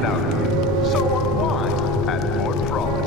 it out here. So unwind at Fort Frolic.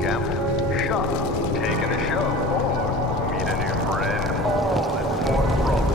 Gamble, shop, take in a show, or meet a new friend, all at Fort Frolic.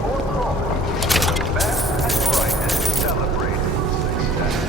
Fort Frolic, the best and brightest celebrating success.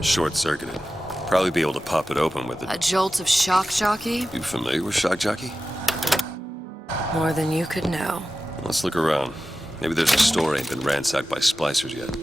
Short-circuited. Probably be able to pop it open with A jolt of shock jockey? You familiar with shock jockey? More than you could know. Let's look around. Maybe there's a store ain't been ransacked by splicers yet.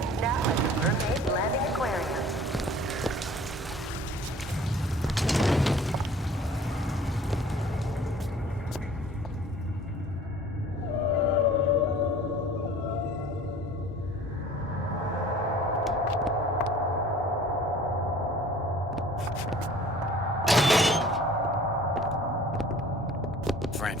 Friend.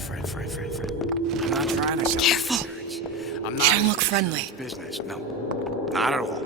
I'm not trying to sell Careful. insurance. I'm You not don't in look the friendly. business. No, not at all.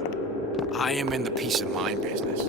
I am in the peace of mind business.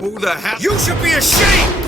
Who the hell? You should be ashamed!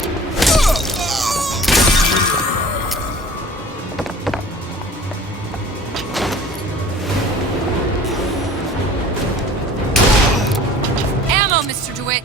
Ammo, Mr. DeWitt!